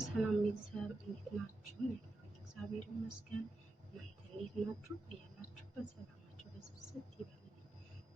ሰላም ቤተሰብ እንዴት ናችሁ? እግዚአብሔር ይመስገን። እናንተ እንዴት ናችሁ? ያላችሁበት ሰላማችሁ በስስት ይበል።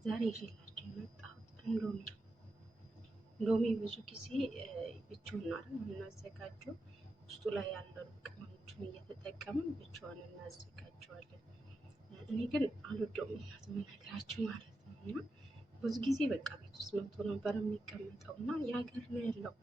ዛሬ ይዤላችሁ የመጣሁት እንዶሚ ነው። እንዶሚ ብዙ ጊዜ ብቻውን አይደል የምናዘጋጀው፣ ውስጡ ላይ ያለው ቅመሞችን እየተጠቀምን ብቻውን እናዘጋጀዋለን። እኔ ግን አልወደውም የምነግራችሁ ማለት ነው። እና ብዙ ጊዜ በቃ ቤት ውስጥ መጥቶ ነበር የሚቀመጠው እና የሀገር ነው ያለው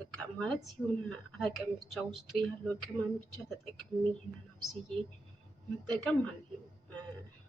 በቃ ማለት የሆነ አላውቅም ብቻ ውስጡ ያለው ቅመም ብቻ ተጠቅሜ ይሄንን አብስዬ መጠቀም ማለት ነው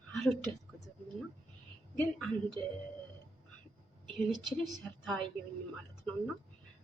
አልወደድኩትም። እና ግን አንድ የሆነች ልጅ ሰርታ አየሁኝ ማለት ነው። እና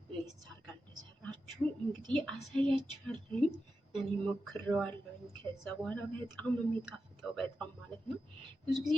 እንዴት አድርጋ እንደሰራችሁ እንግዲህ አሳያችኋለሁኝ። እኔ ሞክሬዋለሁኝ። ከዛ በኋላ በጣም ነው የሚጣፍጠው፣ በጣም ማለት ነው። ብዙ ጊዜ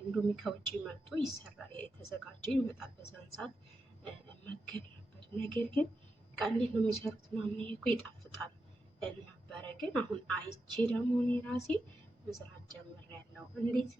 እንዶሚ ከውጭ መጥቶ ይሰራል፣ የተዘጋጀ ይመጣል። በዛን ሰዓት መገብ ነበር። ነገር ግን እንዴት ነው የሚሰሩት ምናምን እኮ ይጣፍጣል ነበረ። ግን አሁን አይቼ ደግሞ እኔ ራሴ መስራት ጀምሬያለሁ። እንዴት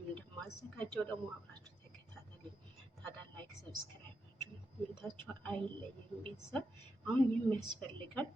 እንደማዘጋጀው ደግሞ አብራችሁ ተከታተሉኝ። ታዲያ ላይክ፣ ሰብስክራይባችሁ ኮሜንታችሁ አይለየኝ ቤተሰብ። አሁን የሚያስፈልገን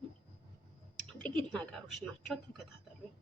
ጥቂት ነገሮች ናቸው፣ ተከታተሉኝ።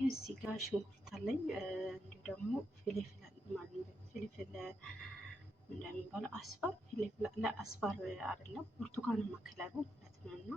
እዚህ ጋር ሽንኩርት አለኝ፣ እንዲሁ ደግሞ ፍልፍል እንደሚባለው አስፋር ለአስፋር አይደለም ብርቱካናማ ከለሩ ማለት ነው። እና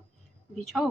ቢጫው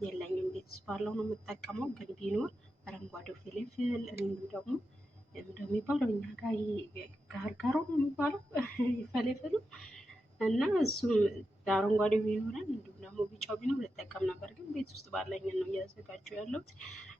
የለኝም ቤት ውስጥ ባለው ነው የምጠቀመው። ግን ቢኖር አረንጓዴው ፍልፍል እንዲሁ ደግሞ እንደሚባለው እኛ ጋር ጋርጋሮ ነው የሚባለው ፍልፍሉ እና እሱም አረንጓዴው ቢኖረን እንዲሁም ደግሞ ቢጫው ቢኖር ልጠቀም ነበር። ግን ቤት ውስጥ ባለኝ ነው እያዘጋጀሁ ያለሁት።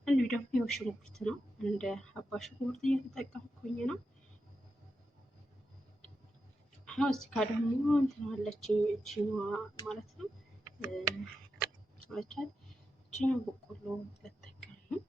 እንዲሁ ደግሞ ያው ሽንኩርት ነው፣ እንደ አባ ሽንኩርት እየተጠቀምኩኝ ነው። ያው እዚህ ጋር ደግሞ እንትን አለችኝ እቺኛዋ ማለት ነው አቻል እቺኛው በቆሎ ልጠቀም ነው።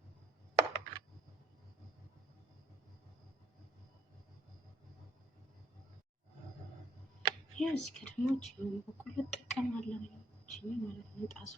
ያው እዚህ ጋር ደግሞ እቺኛው በቆሎ እጠቀማለሁ እቺኛው ማለት ነው ጣሷ።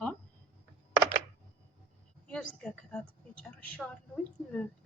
ያው እዚህ ጋር ከታትፌ ጨርሻለሁ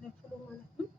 ለፍሎ ማለት ነው።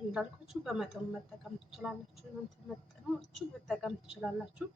እንዳልኳችሁ በመጠኑ መጠቀም ትችላላችሁ። እናንተ መጠናችሁ መጠቀም ትችላላችሁ።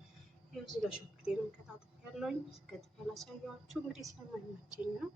ይኸው እዚህ ጋር ሽንኩርቴን ከታትፍ ያለውኝ ስከትፍ ያላሳየኋችሁ እንግዲህ ስለማይመቸኝ ነው።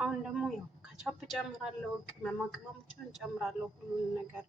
አሁን ደግሞ ያው ካቻፕ ጨምራለሁ፣ ቅመማ ቅመሞችን ጨምራለሁ። ሁሉንም ነገር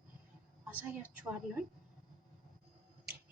አሳያችኋለሁ።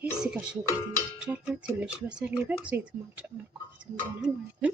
ይህ እዚህ ጋር ሽንኩርቴን ትቻለሁ። ትንሽ በሰል ይበል፣ ዘይት ማጨመርኩት እንደሆነ ማለት ነው።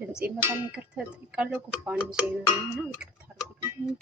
ድምፄን በጣም ይቅርታ እጠይቃለሁ። ጉንፋን ይዞኝ ነው እና ይቅርታ አድርጉልኝ።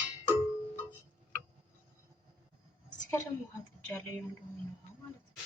እዚህ ጋር ደግሞ ውሃ ጥጃለሁ፣ የእንዶሚ ውሃ ማለት ነው።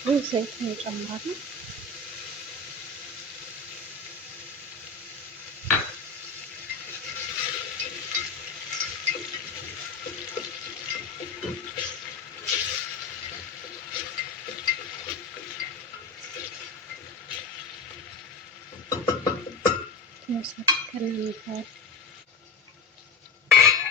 አሁን ዘይቱን እጨምራለሁ። ከነሚባል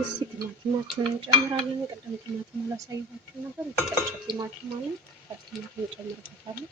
እዚህ ቲማቲማችንን እንጨምራለን። ቅድም ቲማቲም አላሳየኋችሁ ነበር። የተፈጨ ቲማቲም ማለት ቲማቲም እንጨምርበታለን።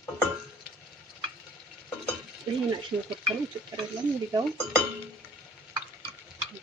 ይሄ ነጭ ሽንኩርት ነው፣ ችግር የለም እንዲገባ።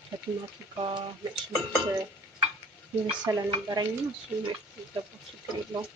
ከቲማቲም ጋር ነጭ ሽንኩርት የበሰለ ነበረኝ እና እሱ ይገባ፣ ችግር የለውም።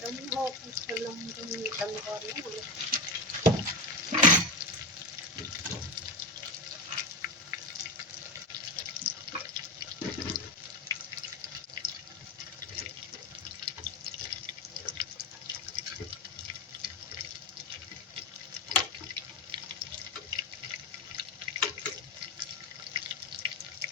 ደግሞ ሰላም እንደሚጨምረዋለን ማለት ነው።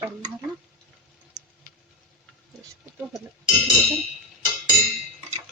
ጨምራለሁ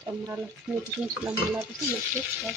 ጨምራላችሁ ብዙም ስለማላበዛ መስሎት ይችላል።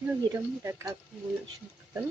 ይሄ ደግሞ ደቃቅ የሆነ ሽንኩርት ነው።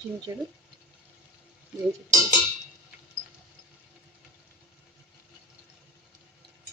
ዝንጅብል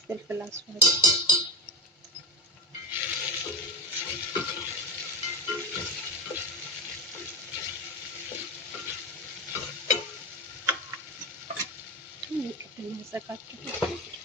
ፍልፍል አስዋድ ቅድም ያዘጋጀሁት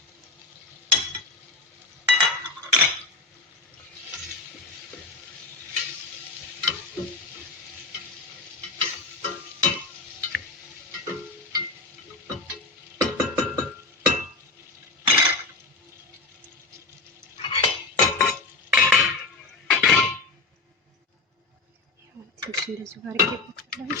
ትንሽ እንደዚህ አድርጌበታለሁ።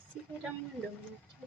እዚህ ጋር ደግሞ እንደምናቸው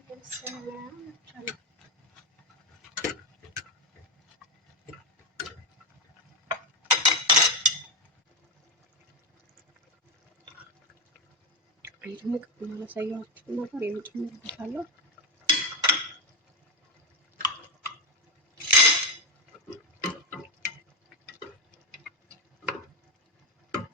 ይህ ደግሞ ቅድም ያላሳየኋችሁ ነገር የምጨምርበታለሁ።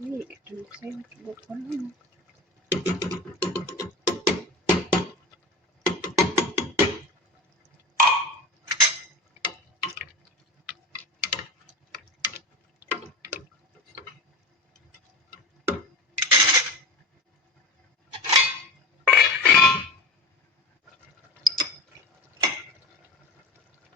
ይህ ቅድም ያሳየኋችሁ በቆሎ ነው።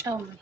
ጨው ነው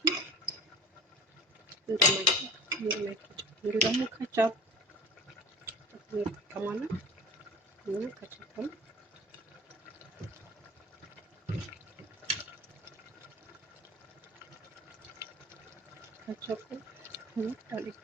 እንደማይጨምሩ ደግሞ ከቻፕ እንጠቀማለን እና ከቻፕ እንወዳለን።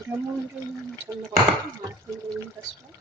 ደግሞ እንደምንጨምረው ማለት ነው እንደሚበስለው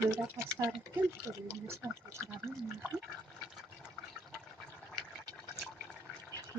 እንዳፋሳ አድርገን መስራት እንችላለን ማለት ነው።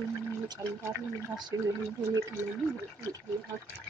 እንጨምራለን ራሱ የሚሆን የቅመሙ እንጨምራለን።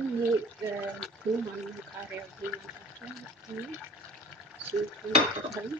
ይሄ ማነው ቃሪያ ሆናቸው ሲሆን ተፈረም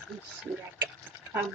ትንሽ እንዲያቃጥል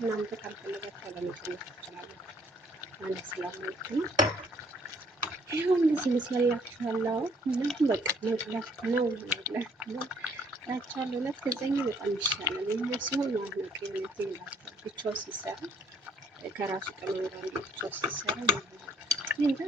እናንተ ካልፈለጋችሁ ለመጨመር ትችላላችሁ ማለት ስላልሆነች ነው። ይኸው እንደዚህ መስላላችኋለሁ። ምንም በቃ መብላት ነው እላችኋለሁ። ሁለት ገዛኝ በጣም ይሻላል። የኛ ሲሆን ማለት ነው ከእውነቴ እላችኋለሁ። ብቻው ሲሰራ ከራሱ ቅመም ጋር ብቻው ሲሰራ ማለት ነው። እንጃ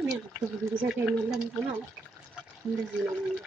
ብዙ ጊዜ ገኛለን ሆነ እንደዚህ ነው የሚለው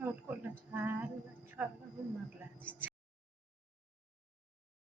ያልቆለታል እላችኋለሁ። መብላት